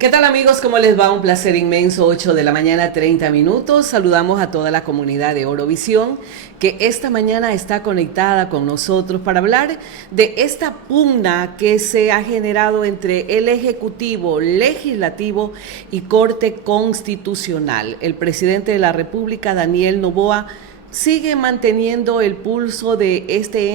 ¿Qué tal amigos? ¿Cómo les va? Un placer inmenso, 8 de la mañana, 30 minutos. Saludamos a toda la comunidad de Orovisión que esta mañana está conectada con nosotros para hablar de esta pugna que se ha generado entre el Ejecutivo, Legislativo y Corte Constitucional. El presidente de la República, Daniel Noboa, sigue manteniendo el pulso de este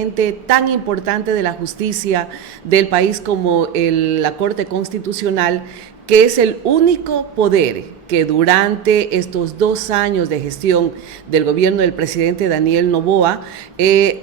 ente tan importante de la justicia del país como la Corte Constitucional, que es el único poder que durante estos 2 años de gestión del gobierno del presidente Daniel Noboa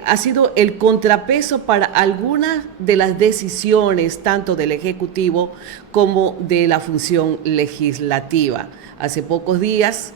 ha sido el contrapeso para algunas de las decisiones tanto del Ejecutivo como de la función legislativa. Hace pocos días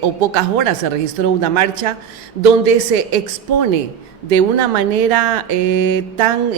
o pocas horas se registró una marcha donde se expone de una manera tan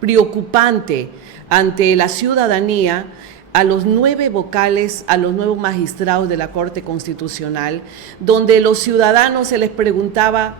preocupante ante la ciudadanía a los 9 vocales, a los nuevos magistrados de la Corte Constitucional, donde los ciudadanos se les preguntaba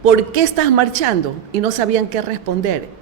¿por qué estás marchando? Y no sabían qué responder.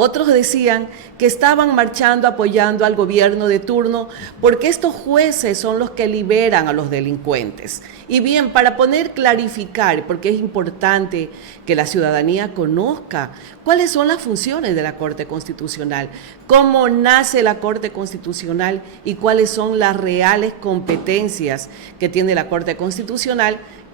Otros decían que estaban marchando apoyando al gobierno de turno porque estos jueces son los que liberan a los delincuentes. Y bien, para clarificar, porque es importante que la ciudadanía conozca cuáles son las funciones de la Corte Constitucional, cómo nace la Corte Constitucional y cuáles son las reales competencias que tiene la Corte Constitucional.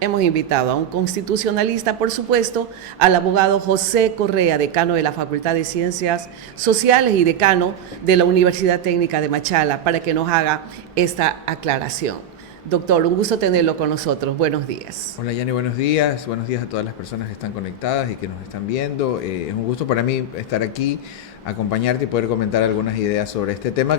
Hemos invitado a un constitucionalista, por supuesto, al abogado José Correa, decano de la Facultad de Ciencias Sociales y decano de la Universidad Técnica de Machala, para que nos haga esta aclaración. Doctor, un gusto tenerlo con nosotros. Buenos días. Hola, Yani, buenos días. Buenos días a todas las personas que están conectadas y que nos están viendo. Es un gusto para mí estar aquí, acompañarte y poder comentar algunas ideas sobre este tema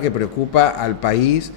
que preocupa al país,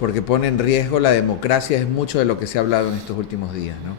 porque pone en riesgo la democracia, es mucho de lo que se ha hablado en estos últimos días, ¿no?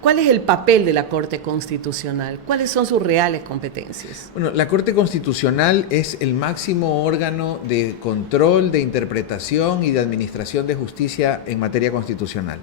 ¿Cuál es el papel de la Corte Constitucional? ¿Cuáles son sus reales competencias? Bueno, la Corte Constitucional es el máximo órgano de control, de interpretación y de administración de justicia en materia constitucional.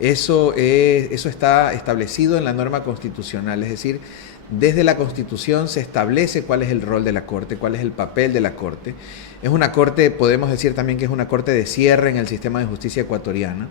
Eso está establecido en la norma constitucional, es decir, desde la Constitución se establece cuál es el rol de la Corte, cuál es el papel de la Corte. Es una Corte, podemos decir también que es una Corte de cierre en el sistema de justicia ecuatoriano,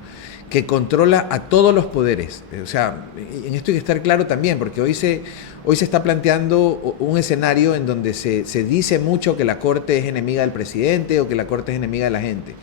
que controla a todos los poderes. O sea, en esto hay que estar claro también, porque hoy se está planteando un escenario en donde se dice mucho que la Corte es enemiga del presidente o que la Corte es enemiga de la gente.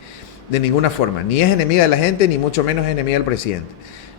De ninguna forma, ni es enemiga de la gente, ni mucho menos es enemiga del presidente.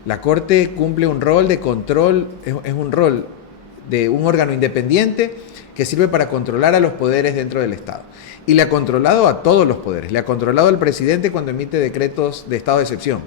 La Corte cumple un rol de control, es un rol de un órgano independiente que sirve para controlar a los poderes dentro del Estado. Y le ha controlado a todos los poderes. Le ha controlado al presidente cuando emite decretos de estado de excepción.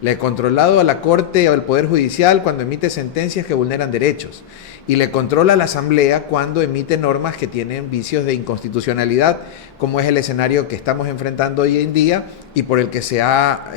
Le ha controlado a la Corte o al Poder Judicial cuando emite sentencias que vulneran derechos. Y le controla a la Asamblea cuando emite normas que tienen vicios de inconstitucionalidad, como es el escenario que estamos enfrentando hoy en día y por el que se ha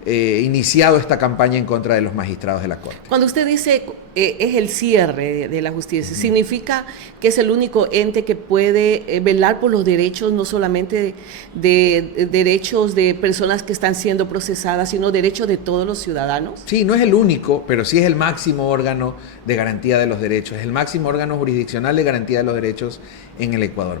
iniciado esta campaña en contra de los magistrados de la Corte. Cuando usted dice es el cierre de la justicia, ¿significa que es el único ente que puede velar por los derechos, no solamente de derechos de personas que están siendo procesadas, sino derechos de todos los ciudadanos? Sí, no es el único, pero sí es el máximo órgano de garantía de los derechos, es el máximo órgano jurisdiccional de garantía de los derechos en el Ecuador,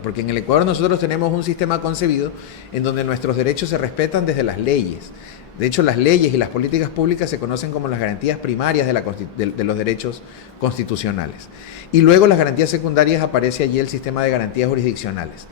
porque en el Ecuador nosotros tenemos un sistema concebido en donde nuestros derechos se respetan desde las leyes. De hecho, las leyes y las políticas públicas se conocen como las garantías primarias de los derechos constitucionales. Y luego las garantías secundarias aparece allí el sistema de garantías jurisdiccionales,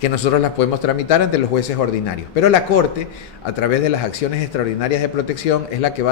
que nosotros las podemos tramitar ante los jueces ordinarios. Pero la Corte, a través de las acciones extraordinarias de protección, es la que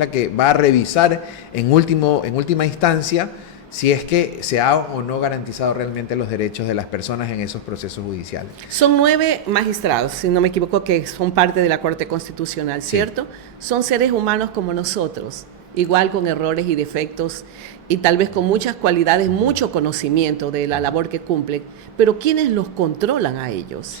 va a revisar en última instancia si es que se ha o no garantizado realmente los derechos de las personas en esos procesos judiciales. Son 9 magistrados, si no me equivoco, que son parte de la Corte Constitucional, ¿cierto? Sí. Son seres humanos como nosotros, igual con errores y defectos y tal vez con muchas cualidades, mucho conocimiento de la labor que cumplen, pero ¿quiénes los controlan a ellos?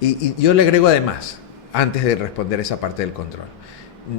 Y yo le agrego además, antes de responder esa parte del control,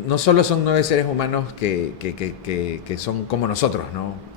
no solo son 9 seres humanos que son como nosotros, ¿no?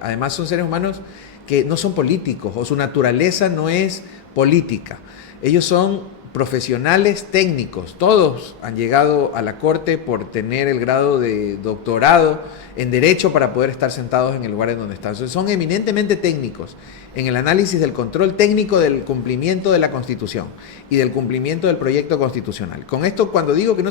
Además son seres humanos que no son políticos o su naturaleza no es política. Ellos son profesionales técnicos, todos han llegado a la Corte por tener el grado de doctorado en Derecho para poder estar sentados en el lugar en donde están. Son eminentemente técnicos en el análisis del control técnico del cumplimiento de la Constitución y del cumplimiento del proyecto constitucional. Con esto, cuando digo que no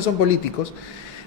son políticos,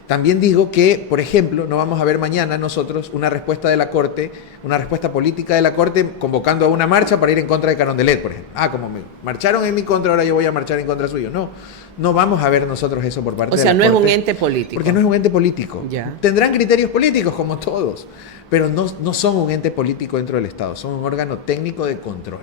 también digo que, por ejemplo, no vamos a ver mañana nosotros una respuesta de la Corte, una respuesta política de la Corte convocando a una marcha para ir en contra de Carondelet, por ejemplo. Como me marcharon en mi contra, ahora yo voy a marchar en contra suyo. No, no vamos a ver nosotros eso por parte de la Corte. O sea, no es un ente político. Porque no es un ente político. Ya. Tendrán criterios políticos como todos, pero no son un ente político dentro del Estado, son un órgano técnico de control.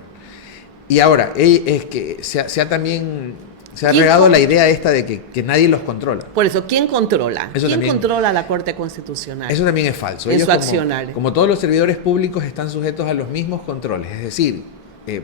Y ahora, es que se ha regado la idea esta de que nadie los controla. Por eso, ¿quién controla? Eso ¿Quién también, controla la Corte Constitucional? Eso también es falso. En su accionar. Como todos los servidores públicos están sujetos a los mismos controles, es decir,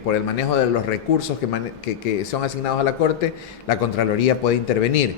por el manejo de los recursos que son asignados a la Corte, la Contraloría puede intervenir.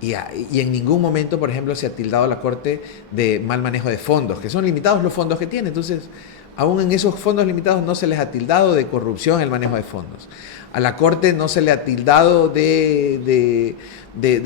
Y en ningún momento, por ejemplo, se ha tildado a la Corte de mal manejo de fondos, que son limitados los fondos que tiene. Entonces, aún en esos fondos limitados no se les ha tildado de corrupción el manejo de fondos. A la Corte no se le ha tildado de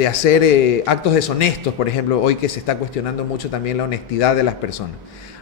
hacer actos deshonestos, por ejemplo, hoy que se está cuestionando mucho también la honestidad de las personas.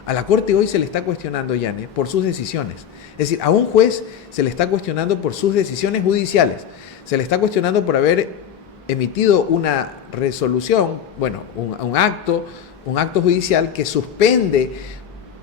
A la Corte hoy se le está cuestionando, Yane, por sus decisiones. Es decir, a un juez se le está cuestionando por sus decisiones judiciales. Se le está cuestionando por haber emitido una resolución, bueno, un acto judicial que suspende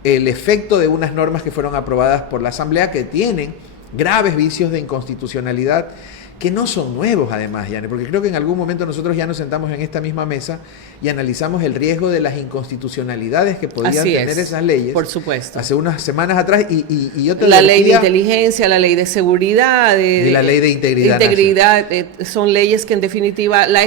el efecto de unas normas que fueron aprobadas por la Asamblea que tienen graves vicios de inconstitucionalidad que no son nuevos además, Yane, porque creo que en algún momento nosotros ya nos sentamos en esta misma mesa y analizamos el riesgo de las inconstitucionalidades que podían tener esas leyes. Por supuesto. Hace unas semanas atrás y yo te la ley de inteligencia, la ley de seguridad y la ley de integridad son leyes que en definitiva las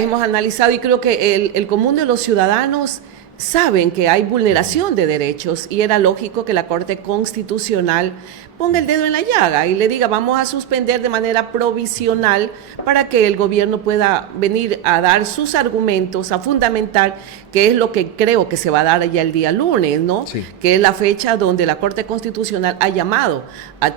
hemos analizado y creo que el común de los ciudadanos saben que hay vulneración de derechos y era lógico que la Corte Constitucional ponga el dedo en la llaga y le diga vamos a suspender de manera provisional para que el gobierno pueda venir a dar sus argumentos, a fundamentar, que es lo que creo que se va a dar ya el día lunes, ¿no? Sí. Que es la fecha donde la Corte Constitucional ha llamado a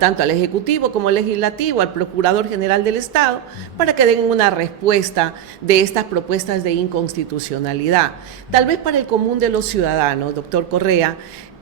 tanto al Ejecutivo como al Legislativo, al Procurador General del Estado, para que den una respuesta de estas propuestas de inconstitucionalidad. Tal vez para el común de los ciudadanos, doctor Correa,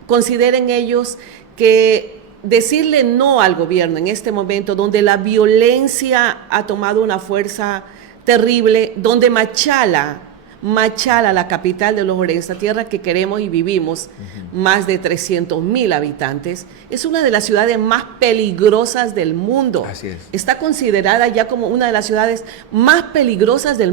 consideren ellos que decirle no al gobierno en este momento donde la violencia ha tomado una fuerza terrible, donde Machala, la capital de los Orense, tierra que queremos y vivimos, más de 300,000 habitantes, es una de las ciudades más peligrosas del mundo. Así es. Está considerada ya como una de las ciudades más peligrosas del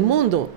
mundo.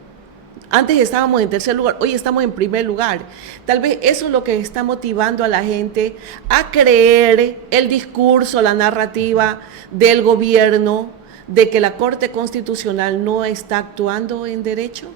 Antes estábamos en tercer lugar, hoy estamos en primer lugar. Tal vez eso es lo que está motivando a la gente a creer el discurso, la narrativa del gobierno de que la Corte Constitucional no está actuando en derecho.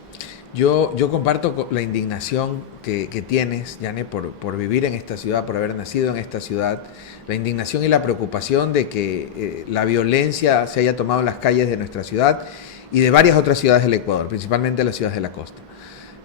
Yo comparto la indignación que tienes, Yane, por vivir en esta ciudad, por haber nacido en esta ciudad, la indignación y la preocupación de que la violencia se haya tomado en las calles de nuestra ciudad y de varias otras ciudades del Ecuador, principalmente las ciudades de la costa.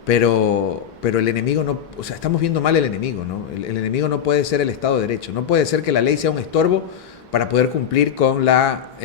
Pero el enemigo no, o sea, estamos viendo mal el enemigo, ¿no? El enemigo no puede ser el Estado de Derecho, no puede ser que la ley sea un estorbo para poder cumplir con la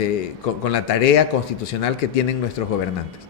tarea constitucional que tienen nuestros gobernantes.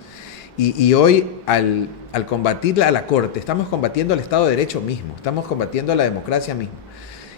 Y hoy, al combatirla a la Corte, estamos combatiendo al Estado de Derecho mismo, estamos combatiendo a la democracia misma.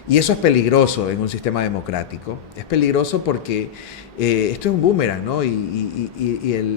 Y eso es peligroso en un sistema democrático. Es peligroso porque esto es un boomerang, ¿no? Y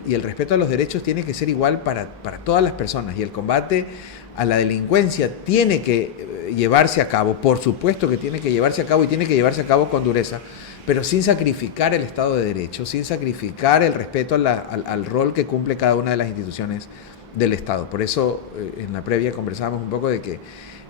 el respeto a los derechos tiene que ser igual para todas las personas. Y el combate a la delincuencia tiene que llevarse a cabo, por supuesto que tiene que llevarse a cabo y tiene que llevarse a cabo con dureza, pero sin sacrificar el Estado de Derecho, sin sacrificar el respeto al rol que cumple cada una de las instituciones del Estado. Por eso, en la previa conversábamos un poco de que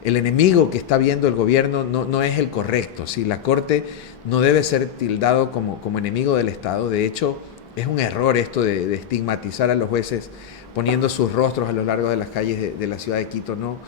el enemigo que está viendo el gobierno no es el correcto. ¿Sí? La Corte no debe ser tildado como enemigo del Estado. De hecho, es un error esto de estigmatizar a los jueces poniendo sus rostros a lo largo de las calles de la ciudad de Quito. No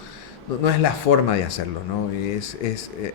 es la forma de hacerlo, ¿no?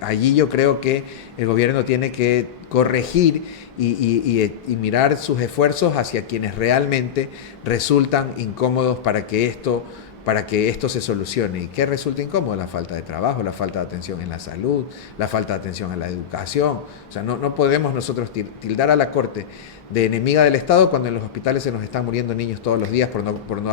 Allí yo creo que el gobierno tiene que corregir y mirar sus esfuerzos hacia quienes realmente resultan incómodos para que esto para que esto se solucione. ¿Y qué resulta incómodo? La falta de trabajo, la falta de atención en la salud, la falta de atención a la educación. O sea, no podemos nosotros tildar a la Corte de enemiga del Estado cuando en los hospitales se nos están muriendo niños todos los días por no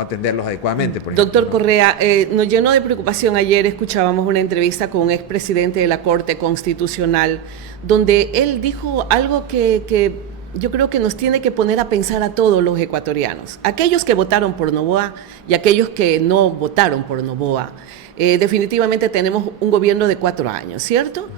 atenderlos adecuadamente. Por Doctor ejemplo, ¿no? Correa, nos llenó de preocupación ayer, escuchábamos una entrevista con un expresidente de la Corte Constitucional, donde él dijo algo que yo creo que nos tiene que poner a pensar a todos los ecuatorianos, aquellos que votaron por Noboa y aquellos que no votaron por Noboa. Definitivamente tenemos un gobierno de 4 años, ¿cierto?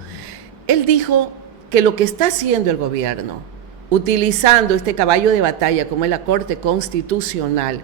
Él dijo que lo que está haciendo el gobierno, utilizando este caballo de batalla como es la Corte Constitucional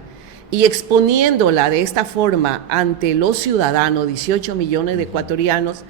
y exponiéndola de esta forma ante los ciudadanos, 18 millones de ecuatorianos,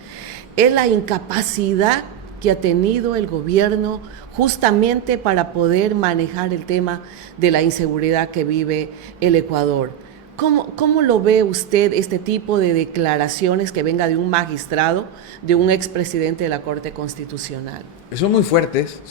es la incapacidad que ha tenido el gobierno justamente para poder manejar el tema de la inseguridad que vive el Ecuador. ¿Cómo lo ve usted este tipo de declaraciones que venga de un magistrado, de un expresidente de la Corte Constitucional? Son muy fuertes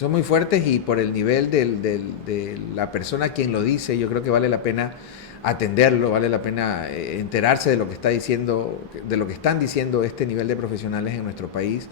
y por el nivel de la persona a quien lo dice, yo creo que vale la pena atenderlo, vale la pena enterarse de lo que está diciendo, de lo que están diciendo este nivel de profesionales en nuestro país,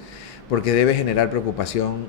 porque debe generar preocupación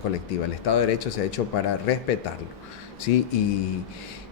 colectiva. El Estado de Derecho se ha hecho para respetarlo, ¿sí?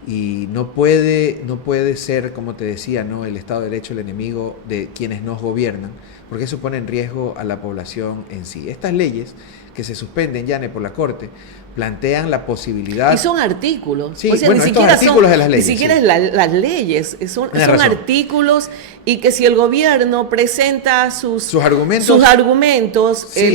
Y no puede ser, como te decía, ¿no?, el Estado de Derecho el enemigo de quienes nos gobiernan, porque eso pone en riesgo a la población en sí. Estas leyes que se suspenden, Yane, por la Corte, plantean la posibilidad... Y son artículos. Sí, o sea, bueno, ni estos siquiera artículos son, de las leyes. Ni siquiera sí. es las leyes, son artículos, y que si el gobierno presenta sus argumentos, sí, el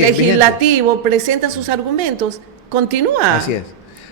legislativo presenta sus argumentos, continúa.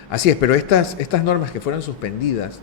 Así es, pero estas normas que fueron suspendidas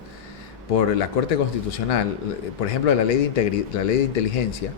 por la Corte Constitucional, por ejemplo, la ley de inteligencia,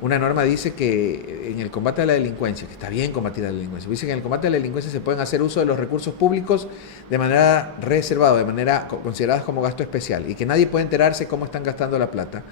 una norma dice que en el combate a la delincuencia, que está bien combatir la delincuencia, dice que en el combate a la delincuencia se pueden hacer uso de los recursos públicos de manera reservada, de manera consideradas como gasto especial, y que nadie puede enterarse cómo están gastando la plata,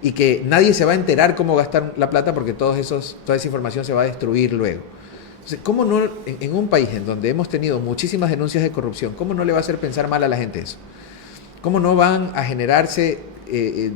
y que nadie se va a enterar cómo gastan la plata porque toda esa información se va a destruir luego. Entonces, ¿cómo no, en un país en donde hemos tenido muchísimas denuncias de corrupción, cómo no le va a hacer pensar mal a la gente eso? ¿Cómo no van a generarse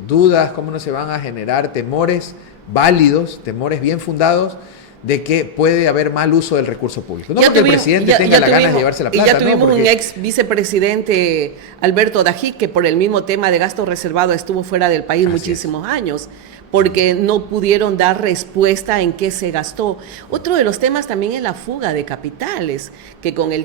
dudas, cómo no se van a generar temores válidos, temores bien fundados de que puede haber mal uso del recurso público? No porque el presidente tenga la ganas de llevarse la plata. Y ya tuvimos ¿no? un ex vicepresidente, Alberto Dají, que por el mismo tema de gasto reservado estuvo fuera del país muchísimos años, porque no pudieron dar respuesta en qué se gastó. Otro de los temas también es la fuga de capitales, que con el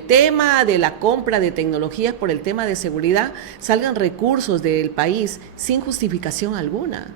tema de la compra de tecnologías por el tema de seguridad salgan recursos del país sin justificación alguna.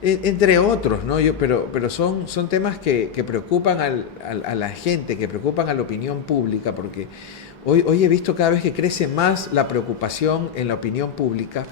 Entre otros, ¿no? Pero son temas que preocupan a la gente, que preocupan a la opinión pública, porque hoy he visto cada vez que crece más la preocupación en la opinión pública,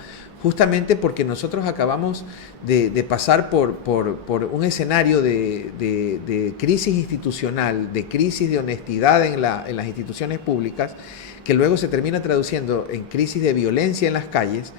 justamente porque nosotros acabamos de pasar por un escenario de crisis institucional, de crisis de honestidad en las instituciones públicas, que luego se termina traduciendo en crisis de violencia en las calles,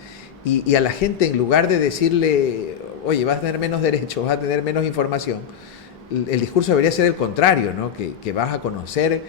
y a la gente, en lugar de decirle, oye, vas a tener menos derechos, vas a tener menos información, el discurso debería ser el contrario, ¿no? Que vas a conocer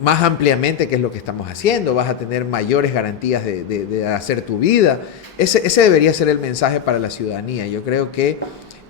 más ampliamente qué es lo que estamos haciendo, vas a tener mayores garantías de hacer tu vida. Ese debería ser el mensaje para la ciudadanía. Yo creo que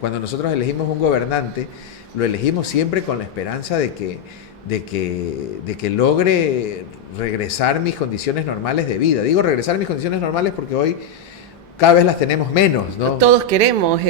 cuando nosotros elegimos un gobernante, lo elegimos siempre con la esperanza de que logre regresar mis condiciones normales de vida. Digo regresar mis condiciones normales porque hoy cada vez las tenemos menos, ¿no? Todos queremos,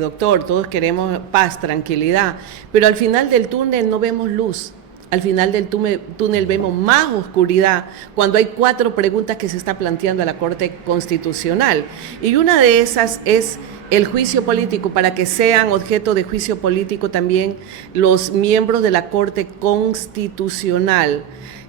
doctor, todos queremos paz, tranquilidad, pero al final del túnel no vemos luz. Al final del túnel vemos más oscuridad cuando hay 4 preguntas que se está planteando a la Corte Constitucional. Y una de esas es el juicio político, para que sean objeto de juicio político también los miembros de la Corte Constitucional.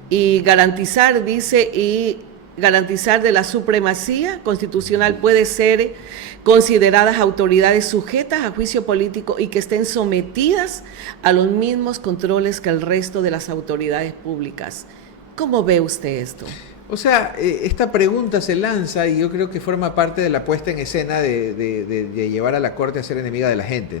Y garantizar, dice, garantizar de la supremacía constitucional puede ser consideradas autoridades sujetas a juicio político y que estén sometidas a los mismos controles que el resto de las autoridades públicas. ¿Cómo ve usted esto? O sea, esta pregunta se lanza y yo creo que forma parte de la puesta en escena de llevar a la Corte a ser enemiga de la gente,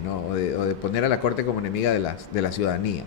¿no? O de poner a la Corte como enemiga de la ciudadanía.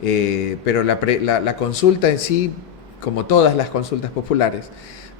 Pero la consulta en sí, como todas las consultas populares,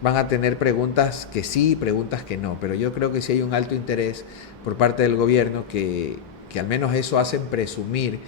van a tener preguntas que sí, preguntas que no, pero yo creo que sí hay un alto interés por parte del gobierno que al menos eso hacen presumir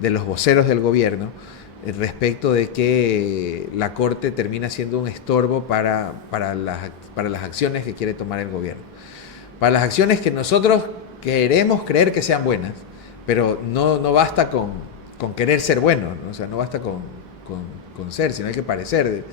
de los voceros del gobierno respecto de que la Corte termina siendo un estorbo para las acciones que quiere tomar el gobierno. Para las acciones que nosotros queremos creer que sean buenas, pero no basta con querer ser bueno, ¿no? O sea, no basta con ser, sino hay que parecer.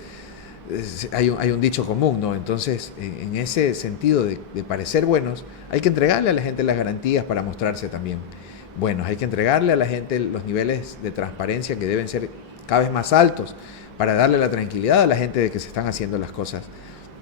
Hay un dicho común, ¿no? Entonces, en ese sentido de parecer buenos, hay que entregarle a la gente las garantías para mostrarse también buenos. Hay que entregarle a la gente los niveles de transparencia que deben ser cada vez más altos para darle la tranquilidad a la gente de que se están haciendo las cosas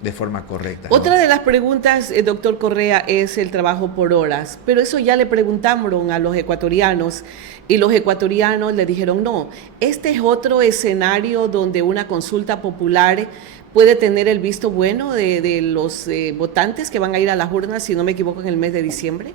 de forma correcta, ¿no? Otra de las preguntas, doctor Correa, es el trabajo por horas, pero eso ya le preguntaron a los ecuatorianos y los ecuatorianos le dijeron no, este es otro escenario donde una consulta popular puede tener el visto bueno de los votantes que van a ir a las urnas, si no me equivoco, en el mes de diciembre.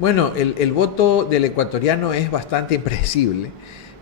Bueno, el voto del ecuatoriano es bastante impredecible.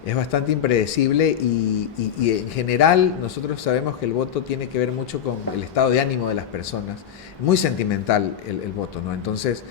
Es bastante impredecible y en general nosotros sabemos que el voto tiene que ver mucho con el estado de ánimo de las personas. Muy sentimental el voto, ¿no? Entonces,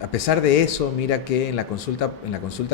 a pesar de eso, mira que en la consulta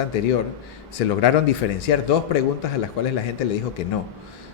anterior se lograron diferenciar 2 preguntas a las cuales la gente le dijo que no,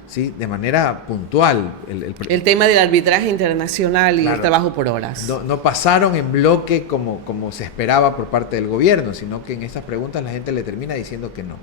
¿sí? De manera puntual. El tema del arbitraje internacional y claro, el trabajo por horas. No pasaron en bloque como se esperaba por parte del gobierno, sino que en estas preguntas la gente le termina diciendo que no.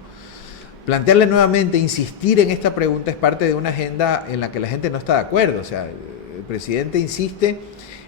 Plantearle nuevamente, insistir en esta pregunta es parte de una agenda en la que la gente no está de acuerdo. O sea, el presidente insiste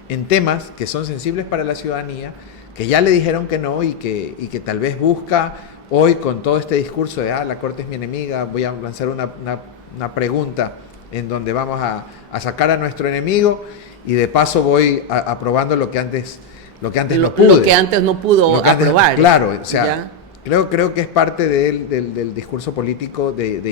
en temas que son sensibles para la ciudadanía, que ya le dijeron que no y que tal vez busca hoy con todo este discurso de la Corte es mi enemiga, voy a lanzar una pregunta en donde vamos a sacar a nuestro enemigo y de paso voy aprobando lo que antes no pude. Lo que antes no pudo aprobar. Claro, o sea, creo que es parte del discurso político de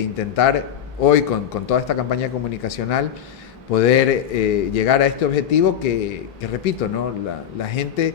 intentar hoy con toda esta campaña comunicacional poder llegar a este objetivo que repito, ¿no? La gente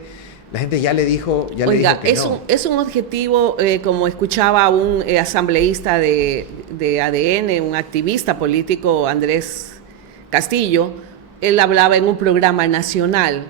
ya le dijo, Oiga, que no. Es un objetivo, como escuchaba un asambleísta de ADN, un activista político, Andrés Castillo, él hablaba en un programa nacional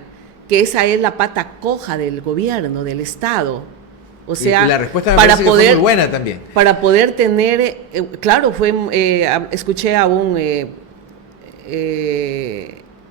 que esa es la pata coja del gobierno, del Estado. O sea, y la respuesta me parece que fue muy buena también. Para poder tener, claro, escuché a un,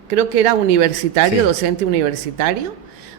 creo que era universitario, sí, docente universitario,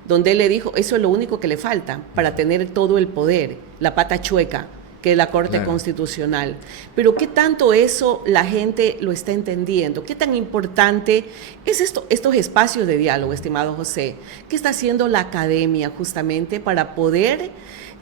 donde él le dijo, eso es lo único que le falta para tener todo el poder, la pata chueca, que es la Corte Constitucional. Pero ¿qué tanto eso la gente lo está entendiendo? ¿Qué tan importante es estos espacios de diálogo, estimado José? ¿Qué está haciendo la academia justamente para poder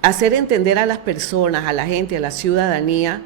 hacer entender a las personas, a la gente, a la ciudadanía,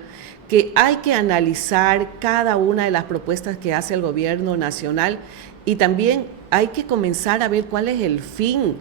que hay que analizar cada una de las propuestas que hace el gobierno nacional y también hay que comenzar a ver cuál es el fin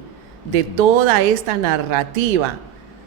de toda esta narrativa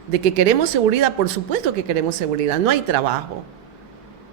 de que queremos seguridad? Por supuesto que queremos seguridad, no hay trabajo.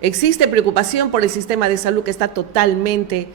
Existe preocupación por el sistema de salud que está totalmente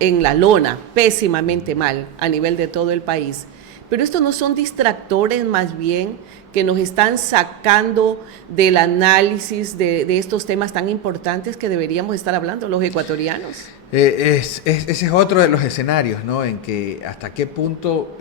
en la lona, pésimamente mal a nivel de todo el país. Pero estos no son distractores más bien que nos están sacando del análisis de estos temas tan importantes que deberíamos estar hablando los ecuatorianos. Ese es otro de los escenarios, ¿no? En que hasta qué punto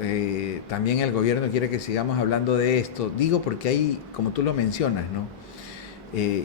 también el gobierno quiere que sigamos hablando de esto. Digo porque hay, como tú lo mencionas, ¿no?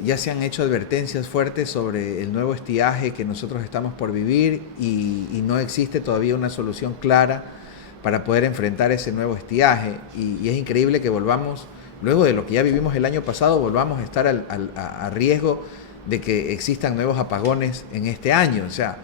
Ya se han hecho advertencias fuertes sobre el nuevo estiaje que nosotros estamos por vivir y no existe todavía una solución clara para poder enfrentar ese nuevo estiaje. Y es increíble que volvamos, luego de lo que ya vivimos el año pasado, volvamos a estar a riesgo de que existan nuevos apagones en este año. O sea,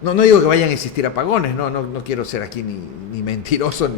no digo que vayan a existir apagones, no quiero ser aquí ni mentiroso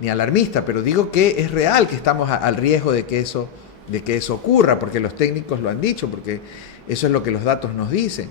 ni alarmista, pero digo que es real que estamos al riesgo de que eso ocurra, porque los técnicos lo han dicho, porque eso es lo que los datos nos dicen.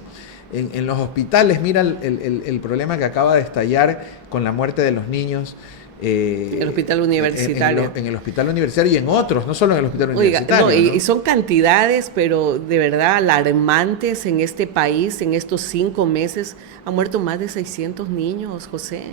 En los hospitales, mira el problema que acaba de estallar con la muerte de los niños. El hospital universitario. En el hospital universitario y en otros, no solo en el hospital universitario. Y son cantidades, pero de verdad alarmantes en este país. En estos 5 meses han muerto más de 600 niños, José.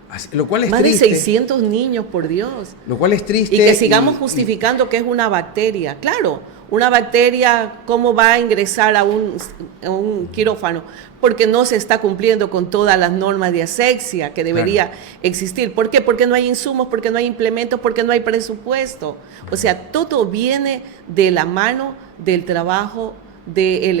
Lo cual es más triste. De 600 niños, por Dios. Lo cual es triste. Y que sigamos justificando que es una bacteria. Claro, Una bacteria, ¿cómo va a ingresar a un quirófano? Porque no se está cumpliendo con todas las normas de asepsia que debería existir. ¿Por qué? Porque no hay insumos, porque no hay implementos, porque no hay presupuesto. O sea, todo viene de la mano del trabajo del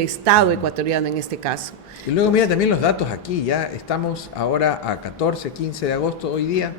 Estado ecuatoriano en este caso. Y luego mira también los datos aquí, ya estamos ahora a 14, 15 de agosto hoy día.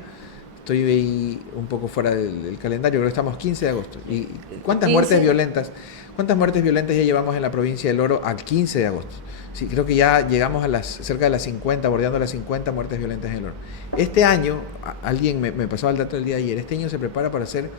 Estoy ahí un poco fuera del calendario, pero estamos 15 de agosto. ¿Y cuántas muertes violentas? ¿Cuántas muertes violentas ya llevamos en la provincia del Oro al 15 de agosto? Sí, creo que ya llegamos a cerca de las 50, bordeando las 50 muertes violentas en el Oro. Este año, alguien me pasó el dato del día de ayer, este año se prepara para ser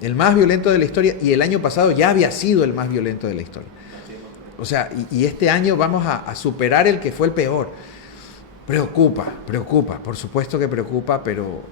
el más violento de la historia, y el año pasado ya había sido el más violento de la historia. O sea, y este año vamos a superar el que fue el peor. Preocupa, por supuesto que preocupa, pero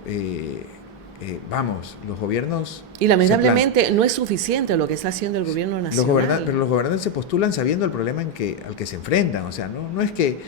vamos, los gobiernos... Y lamentablemente no es suficiente lo que está haciendo el gobierno nacional. Pero los gobernantes se postulan sabiendo el problema al que se enfrentan. O sea, no es que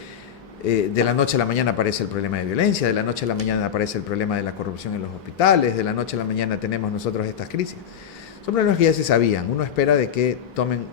de la noche a la mañana aparece el problema de violencia, de la noche a la mañana aparece el problema de la corrupción en los hospitales, de la noche a la mañana tenemos nosotros estas crisis. Son problemas que ya se sabían. Uno espera de que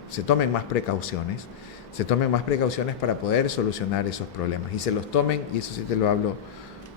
se tomen más precauciones para poder solucionar esos problemas, y se los tomen, y eso sí te lo hablo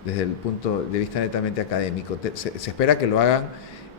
desde el punto de vista netamente académico, se espera que lo hagan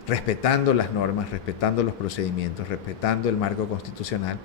respetando las normas, respetando los procedimientos, respetando el marco constitucional,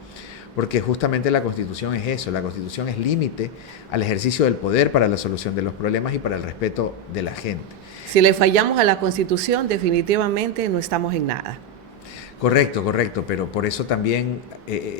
porque justamente la Constitución es eso, la Constitución es límite al ejercicio del poder para la solución de los problemas y para el respeto de la gente. Si le fallamos a la Constitución, definitivamente no estamos en nada. Correcto, pero por eso también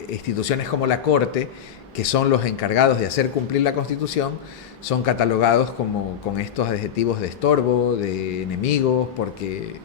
instituciones como la Corte, que son los encargados de hacer cumplir la Constitución, son catalogados con estos adjetivos de estorbo, de enemigos, porque...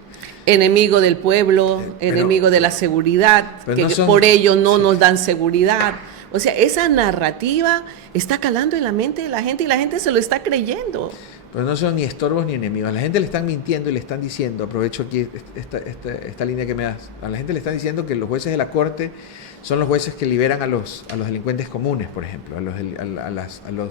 Enemigo del pueblo, enemigo de la seguridad, que por ello no nos dan seguridad. O sea, esa narrativa está calando en la mente de la gente, y la gente se lo está creyendo. Pero no son ni estorbos ni enemigos. A la gente le están mintiendo y le están diciendo, aprovecho aquí esta línea que me das, a la gente le están diciendo que los jueces de la Corte son los jueces que liberan a los delincuentes comunes, por ejemplo, a las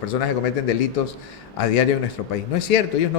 personas que cometen delitos a diario en nuestro país. No es cierto, ellos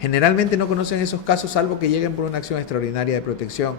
generalmente no conocen esos casos, salvo que lleguen por una acción extraordinaria de protección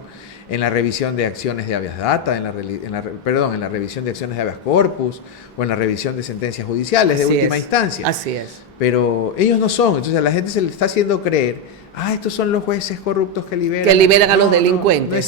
en la revisión de acciones de habeas data, en la revisión de acciones de habeas corpus, o en la revisión de sentencias judiciales de última instancia. Así es. Pero ellos no son, entonces a la gente se le está haciendo creer, estos son los jueces corruptos que liberan a los delincuentes. No es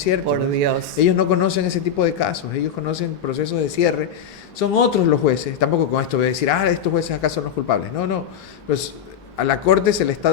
cierto. Por Dios. Ellos no conocen ese tipo de casos, ellos conocen procesos de cierre, son otros los jueces. Tampoco con esto voy a decir, estos jueces acá son los culpables. No, pues a la Corte se le está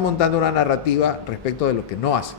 montando una narrativa respecto de lo que no hace.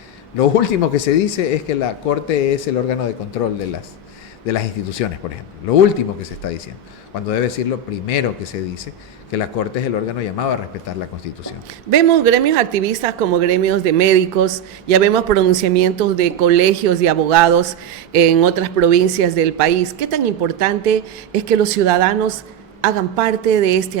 Lo último que se dice es que la Corte es el órgano de control de las instituciones, por ejemplo. Lo último que se está diciendo, cuando debe decir lo primero que se dice, que la Corte es el órgano llamado a respetar la Constitución. Vemos gremios activistas como gremios de médicos, ya vemos pronunciamientos de colegios de abogados en otras provincias del país. ¿Qué tan importante es que los ciudadanos hagan parte de este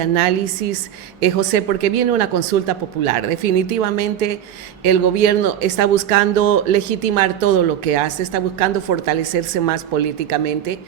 análisis, José? Porque viene una consulta popular. Definitivamente el gobierno está buscando legitimar todo lo que hace, está buscando fortalecerse más políticamente,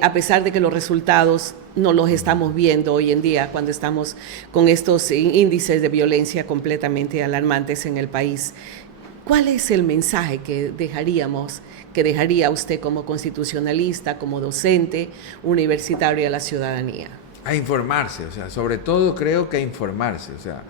a pesar de que los resultados no los estamos viendo hoy en día, cuando estamos con estos índices de violencia completamente alarmantes en el país. ¿Cuál es el mensaje que dejaría usted como constitucionalista, como docente universitario a la ciudadanía? A informarse, o sea, sobre todo creo que a informarse, o sea,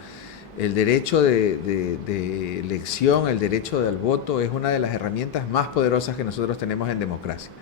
el derecho de elección, el derecho al voto es una de las herramientas más poderosas que nosotros tenemos en democracia,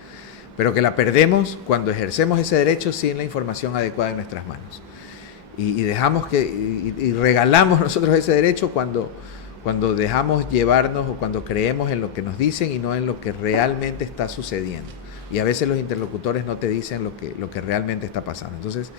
pero que la perdemos cuando ejercemos ese derecho sin la información adecuada en nuestras manos. Y regalamos nosotros ese derecho cuando dejamos llevarnos, o cuando creemos en lo que nos dicen y no en lo que realmente está sucediendo. Y a veces los interlocutores no te dicen lo que realmente está pasando. Entonces,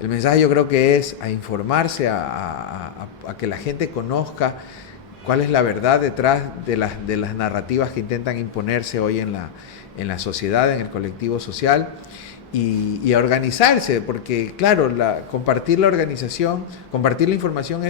el mensaje yo creo que es a informarse, a que la gente conozca cuál es la verdad detrás de las narrativas que intentan imponerse hoy en la sociedad, en el colectivo social, y a organizarse, porque claro, compartir la información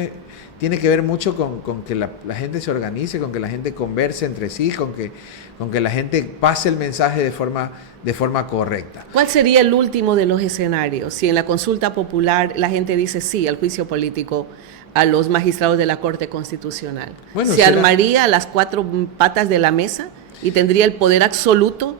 tiene que ver mucho con que la gente se organice, con que la gente converse entre sí, con que la gente pase el mensaje de forma correcta. ¿Cuál sería el último de los escenarios? Si en la consulta popular la gente dice sí al juicio político a los magistrados de la Corte Constitucional? Bueno, ¿Se será... armaría las cuatro patas de la mesa y tendría el poder absoluto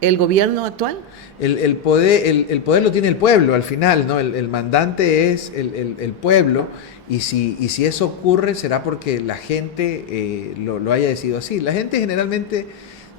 el gobierno actual? El poder lo tiene el pueblo al final, ¿no? El mandante es el pueblo, y si eso ocurre será porque la gente lo haya decidido así. La gente generalmente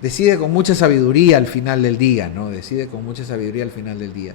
decide con mucha sabiduría al final del día, ¿no? Decide con mucha sabiduría al final del día.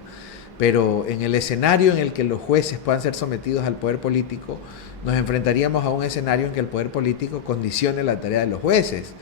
Pero en el escenario en el que los jueces puedan ser sometidos al poder político, nos enfrentaríamos a un escenario en que el poder político condicione la tarea de los jueces.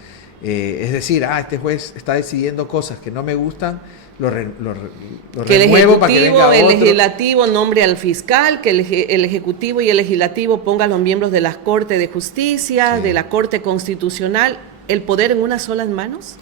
Es decir, este juez está decidiendo cosas que no me gustan, lo remuevo para que venga otro. El legislativo nombre al fiscal, que el ejecutivo y el legislativo pongan los miembros de la Corte de Justicia, de la Corte Constitucional, el poder en unas solas manos.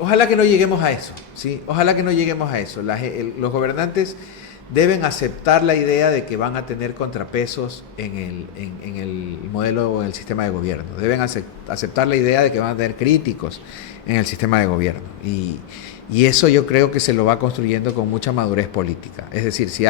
Ojalá que no lleguemos a eso, ¿sí? Ojalá que no lleguemos a eso. Los gobernantes deben aceptar la idea de que van a tener contrapesos en el modelo o en el sistema de gobierno. Deben aceptar la idea de que van a tener críticos en el sistema de gobierno. Y eso yo creo que se lo va construyendo con mucha madurez política. Es decir, si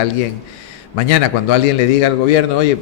mañana cuando alguien le diga al gobierno, oye,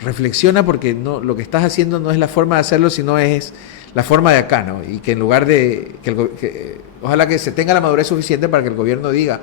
reflexiona porque lo que estás haciendo no es la forma de hacerlo, sino es la forma de acá, ¿no? Y que en lugar de ojalá que se tenga la madurez suficiente para que el gobierno diga,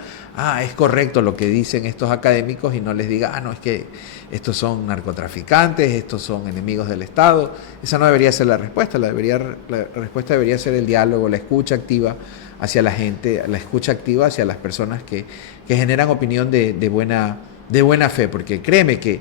es correcto lo que dicen estos académicos, y no les diga, no, es que estos son narcotraficantes, estos son enemigos del Estado. Esa no debería ser la respuesta. La respuesta debería ser el diálogo, la escucha activa hacia la gente, la escucha activa hacia las personas que generan opinión de buena fe, porque créeme que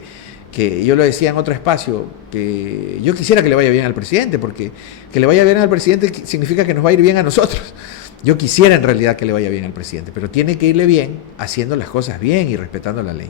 yo lo decía en otro espacio, que yo quisiera que le vaya bien al presidente, porque que le vaya bien al presidente significa que nos va a ir bien a nosotros. Yo quisiera en realidad que le vaya bien al presidente, pero tiene que irle bien haciendo las cosas bien y respetando la ley.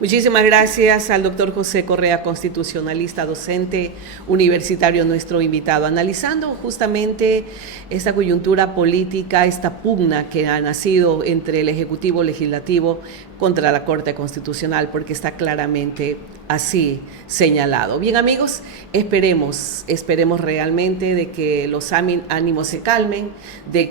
Muchísimas gracias al doctor José Correa, constitucionalista, docente universitario, nuestro invitado, analizando justamente esta coyuntura política, esta pugna que ha nacido entre el Ejecutivo Legislativo contra la Corte Constitucional, porque está claramente así señalado. Bien, amigos, esperemos realmente de que los ánimos se calmen, de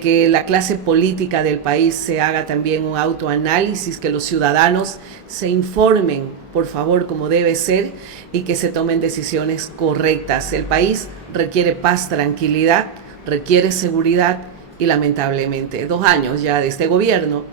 que la clase política del país se haga también un autoanálisis, que los ciudadanos se informen, por favor, como debe ser, y que se tomen decisiones correctas. El país requiere paz, tranquilidad, requiere seguridad, y lamentablemente 2 años ya de este gobierno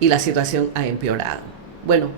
y la situación ha empeorado. Bueno,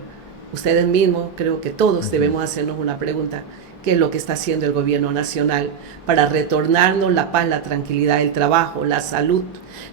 ustedes mismos, creo que todos debemos hacernos una pregunta: ¿qué es lo que está haciendo el gobierno nacional para retornarnos la paz, la tranquilidad, el trabajo, la salud,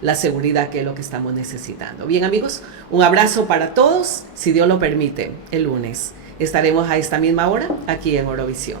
la seguridad, que es lo que estamos necesitando? Bien, amigos, un abrazo para todos. Si Dios lo permite, el lunes estaremos a esta misma hora aquí en Orovisión.